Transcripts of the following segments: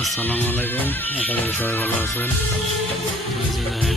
আসসালামু আলাইকুম, আশা করি সবাই ভালো আছেন। এই যে দেখেন,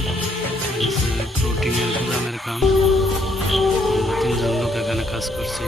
প্রোটিনের গুদামের কাম। আমরা 3জন লোক এখানে কাজ করছি,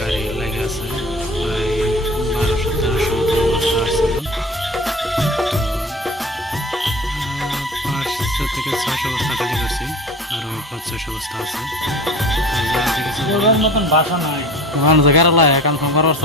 গাড়ি লেগে আছে। প্রায় 1200-1300 মতো বস্তা আসছিল। 500 থেকে 600 বস্তা খালি করছি, আরও 500-600 বস্তা আছে। মতন বাসা নাই কেরালা কাম কাম করার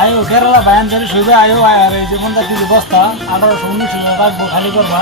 আয়ো কেরালা বায়ান ধরে শুইবে আয়ো আর এই যে পঞ্চাশ কেজি বস্তা 1800-1900 রাখবো খালি করবা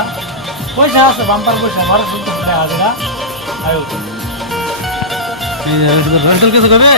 পয়সা আছে বাম্পার পয়সা 1200 টাকা হাজিরা আয়ো কিছু কবে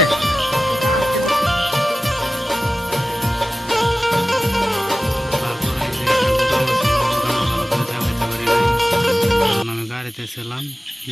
আমি গাড়িতে ছিলাম,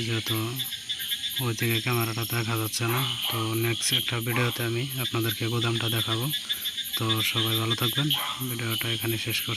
যেহেতু ওই থেকে ক্যামেরাটা দেখা যাচ্ছে না। তো নেক্সট একটা ভিডিওতে আমি আপনাদেরকে গোদামটা দেখাবো। তো সবাই ভালো থাকবেন, ভিডিওটা এখানে শেষ করছি।